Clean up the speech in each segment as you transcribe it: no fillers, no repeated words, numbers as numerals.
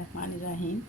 बिस्मिल्लाहिर्रहमानिर्रहीम।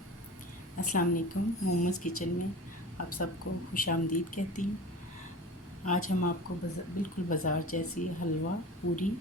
अस्सलाम वालेकुम। मोमोज़ किचन में आप सबको खुशामदीद कहती हूँ। आज हम आपको बिल्कुल बाज़ार जैसी हलवा पूरी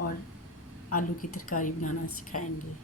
और आलू की तरकारी बनाना सिखाएंगे।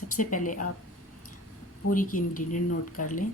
सबसे पहले आप पूरी की इंग्रेडिएंट नोट कर लें।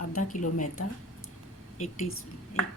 आधा किलो मैदा, एक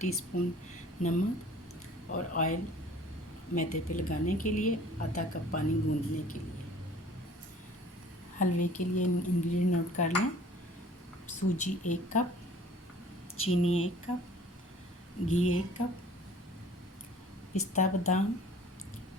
टीस्पून नमक और ऑयल मैदे पे लगाने के लिए, आधा कप पानी गूंदने के लिए। हलवे के लिए इंग्रेडिएंट नोट कर लें। सूजी 1 कप, चीनी 1 कप, घी 1 कप, पिस्ता बादाम,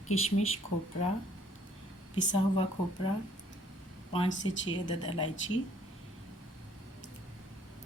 किशमिश, खोपरा, पिसा हुआ खोपरा, 5 से 6 अदद इलायची,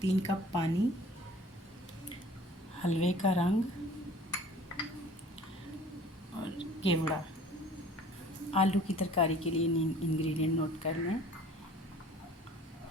3 कप पानी, हलवे का रंग और केवड़ा। आलू की तरकारी के लिए इंग्रेडिएंट नोट कर लें।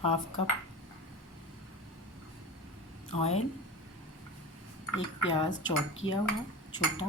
1/2 कप ऑयल, 1 प्याज चॉप किया हुआ छोटा,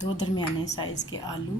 2 दरमियाने साइज़ के आलू,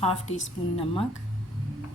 1/2 टीस्पून नमक,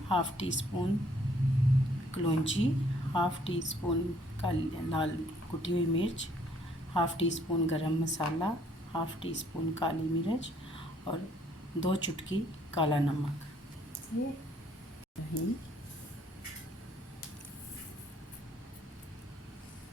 1/2 टीस्पून कलौंजी, 1/2 टीस्पून लाल कुटी हुई मिर्च, 1/2 टीस्पून गरम मसाला, 1/2 टीस्पून काली मिर्च और 2 चुटकी काला नमक।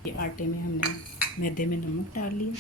ये आटे में हमने मैदे में नमक डाल लिया।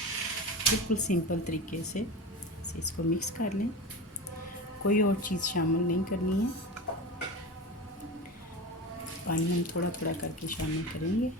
बिल्कुल सिंपल तरीके से इसको मिक्स कर लें। कोई और चीज़ शामिल नहीं करनी है। पानी हम थोड़ा थोड़ा करके शामिल करेंगे।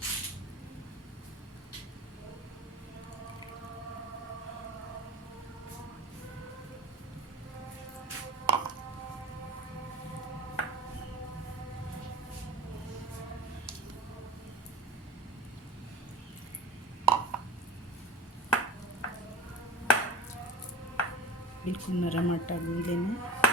बिल्कुल नरम आटा गूंद लेना है।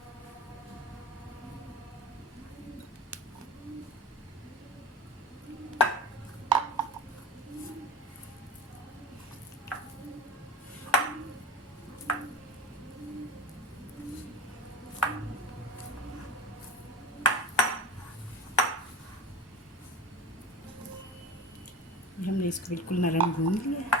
हमने इसको बिल्कुल नरम गूंद लिया।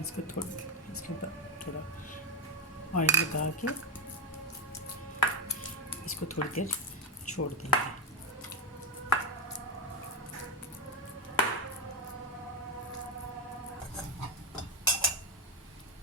इसको इसके ऊपर थोड़ा ऑयल लगा के इसको थोड़ी देर छोड़ देंगे।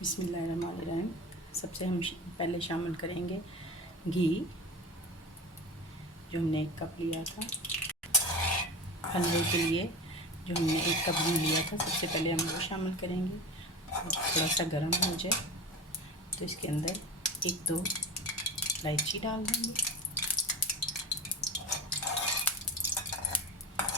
बिस्मिल्लाहिर्रहमानिर्रहीम। सबसे हम पहले शामिल करेंगे घी, जो हमने 1 कप लिया था। हलवे के लिए जो हमने 1 कप घी लिया था, सबसे पहले हम वो शामिल करेंगे। थोड़ा सा गर्म हो जाए तो इसके अंदर 1-2 इलायची डाल देंगे।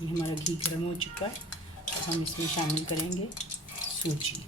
ये हमारा घी गर्म हो चुका है। अब हम इसमें शामिल करेंगे सूजी।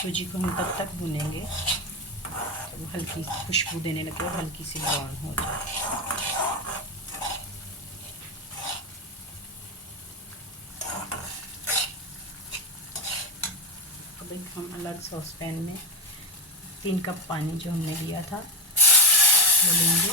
सूजी को हम तब तक भूनेंगे जब वो हल्की खुशबू देने लगे और हल्की सी ब्राउन हो जाए। अब एक हम अलग सॉस पैन में 3 कप पानी जो हमने लिया था वो लेंगे।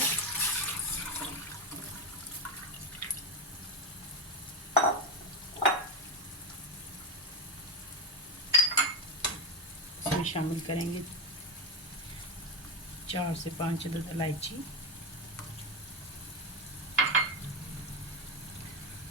इसमें शामिल करेंगे 4 से 5 अदद इलायची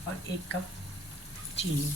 और 1 कप चीनी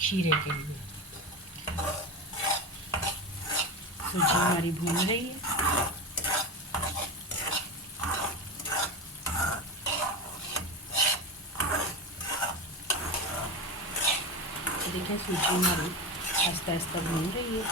शीरे के लिए। सूजी हमारी भून रही है। देखिए सूजी हमारी आहिस्ता आहिस्ता भून रही है।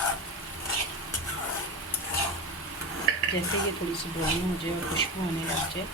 जैसे ये थोड़ी सी ब्राउन हो जाए और खुशबू आने लग जाए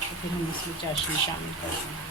तो फिर हम इसमें चाशनी शामिल कर देंगे।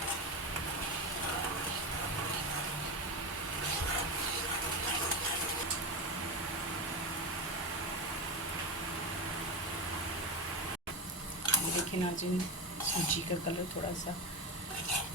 देखिए नाज़रीन, सूजी का कलर थोड़ा सा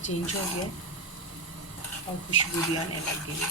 चेंज हो गया और खुशबू भी आने लग गई।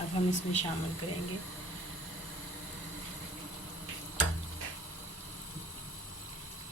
अब हम इसमें शामिल करेंगे ये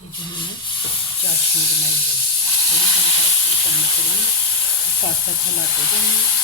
जो हमने चाशनी बनाई है, थोड़ी थोड़ी चाशनी शामिल करेंगे और साथ साथ हिलाते जाएंगे।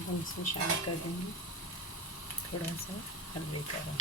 हम इसमें शामिल कर देंगे थोड़ा सा हलवे का रंग।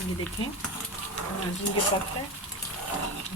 ये देखें नाज़रीन, ये पकता है।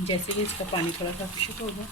जैसे भी इसका पानी थोड़ा सा खुश्क होगा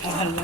और हलवा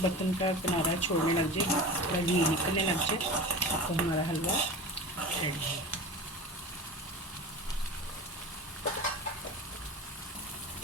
बर्तन का किनारा छोड़ने लग जाए, थोड़ा घी निकलने लग जाए तो हमारा हलवा रेडी है।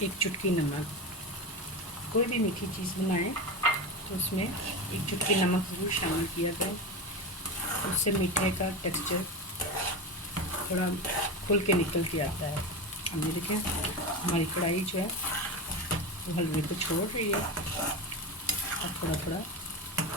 एक चुटकी नमक, कोई भी मीठी चीज़ बनाएं तो उसमें एक चुटकी नमक ज़रूर शामिल किया जाए। उससे मीठे का टेक्सचर थोड़ा खुल के निकल के आता है। हमने देखें हमारी कढ़ाई जो है वो हलवे को छोड़ रही है और थोड़ा थोड़ा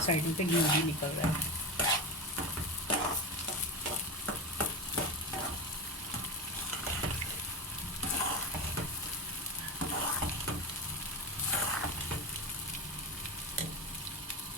साइडों पे घी भी निकल रहा है।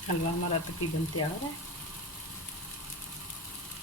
हलवा हमारा तकरीबन तैयार है।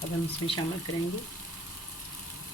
अब हम इसमें शामिल करेंगे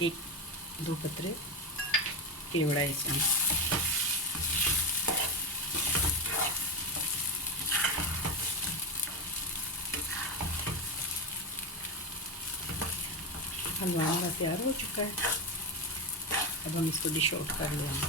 1-2 कतरे केवड़ा। इसमें हलवा हमारा तैयार हो चुका है। अब हम इसको डिश आउट कर लेंगे।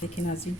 देखिए नाज़रीन,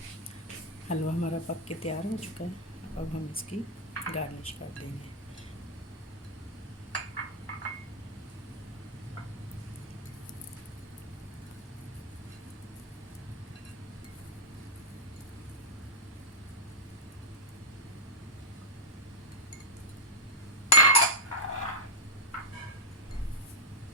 हलवा हमारा पक के तैयार हो चुका है। अब हम इसकी गार्निश कर देंगे।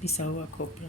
पिसा हुआ खोपरा।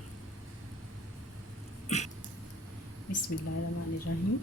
बिस्मिल्लाहिर्रहमानिर्रहीम।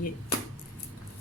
ये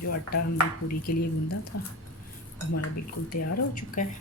जो आटा हमने पूरी के लिए गूंदा था हमारा बिल्कुल तैयार हो चुका है।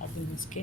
अब हम इसके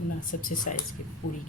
मुनासिब से साइज़ की पूरी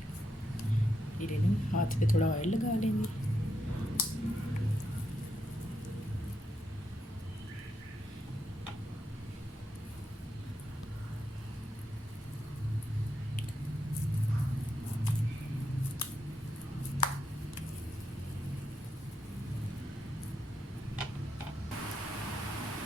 ले लेंगे। हाथ पे थोड़ा ऑयल लगा लेंगे।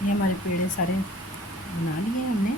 ये हमारे पेड़े सारे बना लिए हमने।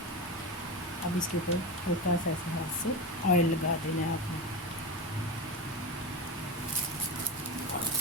अब इसके ऊपर हल्का सा ऐसे हाथ से ऑयल लगा देना है आपने।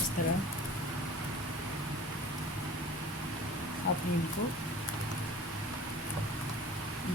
इस तरह आपने इनको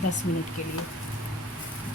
10 मिनट के लिए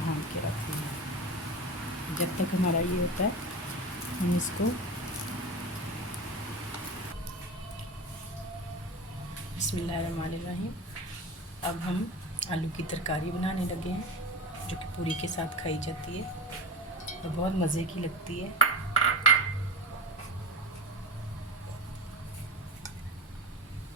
ढाँक के रख देना। जब तक हमारा ये होता है हम इसको बिस्मिल्लाहिर्रहमानिर्रहीम। अब हम आलू की तरकारी बनाने लगे हैं, जो कि पूरी के साथ खाई जाती है और बहुत मज़े की लगती है।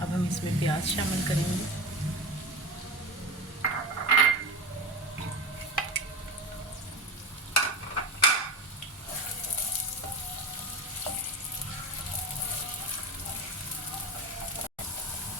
अब हम इसमें प्याज शामिल करेंगे।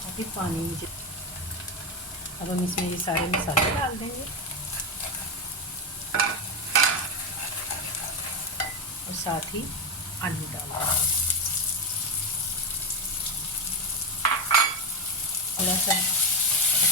अभी पानी में अब हम इसमें ये सारे मसाले डाल देंगे और साथ ही आलू डाल देंगे। थोड़ा सा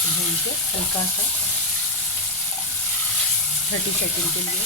भून के हल्का सा 30 सेकंड के लिए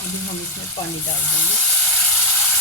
अभी हम इसमें पानी डाल देंगे,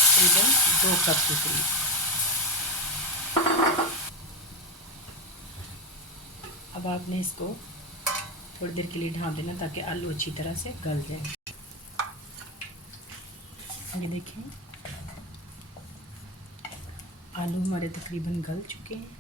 तकरीबन 2 कप के करीब। अब आपने इसको थोड़ी देर के लिए ढाँप देना ताकि आलू अच्छी तरह से गल जाए। ये देखें, आलू हमारे तकरीबन गल चुके हैं।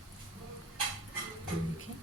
देखें,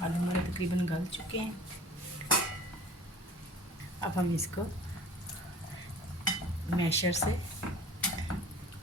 आलू हमारे तकरीबन गल चुके हैं। अब हम इसको मैशर से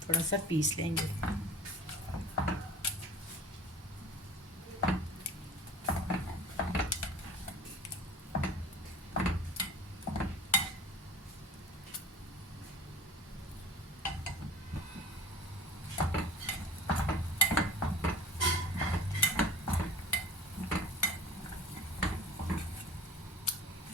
थोड़ा सा पीस लेंगे।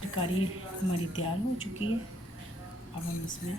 तरकारी हमारी तैयार हो चुकी है। अब हम इसमें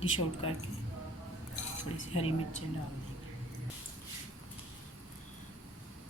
डिश आउट करके थोड़ी सी हरी मिर्चें डाल देंगे।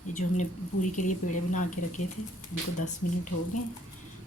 ये जो हमने पूरी के लिए पेड़े बना के रखे थे, इनको 10 मिनट हो गए।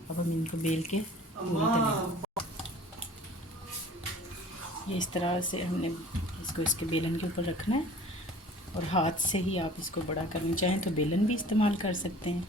अब हम इनको बेल के पूरी तलेंगे। ये इस तरह से हमने इसको इसके बेलन के ऊपर रखना है और हाथ से ही आप इसको बड़ा करना चाहें तो बेलन भी इस्तेमाल कर सकते हैं।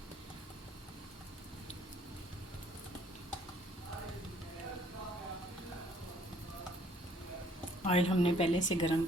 ऑयल हमने पहले से गर्म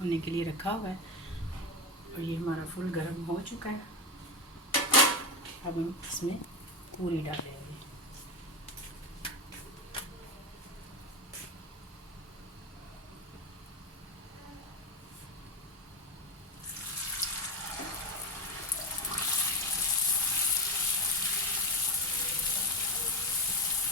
होने के लिए रखा हुआ है और ये हमारा फुल गर्म हो चुका है। अब हम इसमें पूरी डालेंगे।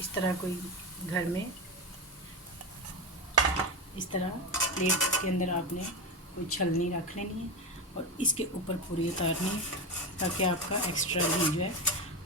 इस तरह कोई घर में इस तरह प्लेट के अंदर आपने कोई छलनी रख लेनी है और इसके ऊपर पूरी उतारनी है ताकि आपका एक्स्ट्रा घी जो है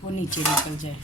वो नीचे निकल जाए।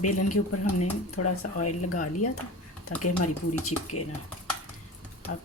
बेलन के ऊपर हमने थोड़ा सा ऑयल लगा लिया था ताकि हमारी पूरी चिपके ना। आप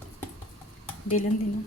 बेलन देना,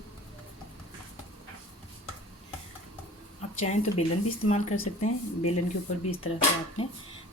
आप चाहें तो बेलन भी इस्तेमाल कर सकते हैं। बेलन के ऊपर भी इस तरह से आपने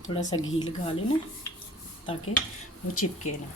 थोड़ा सा घी लगा लेना ताकि वो चिपके ना।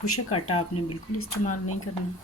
खुशक आटा आपने बिल्कुल इस्तेमाल नहीं करना।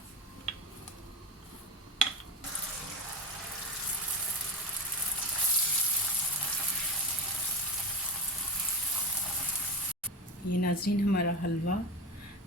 ये नाज़रीन, हमारा हलवा,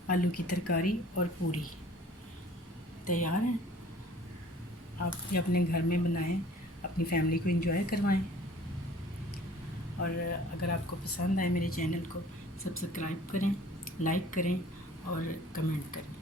आलू की तरकारी और पूरी तैयार है। आप भी अपने घर में बनाएं, अपनी फैमिली को एंजॉय करवाएं। और अगर आपको पसंद आए मेरे चैनल को सब्सक्राइब करें, लाइक करें और कमेंट करें।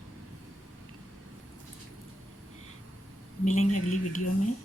मिलेंगे अगली वीडियो में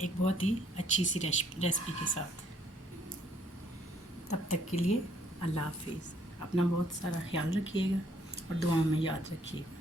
एक बहुत ही अच्छी सी रेसिपी के साथ। तब तक के लिए अल्लाह हाफिज़। अपना बहुत सारा ख्याल रखिएगा और दुआओं में याद रखिएगा।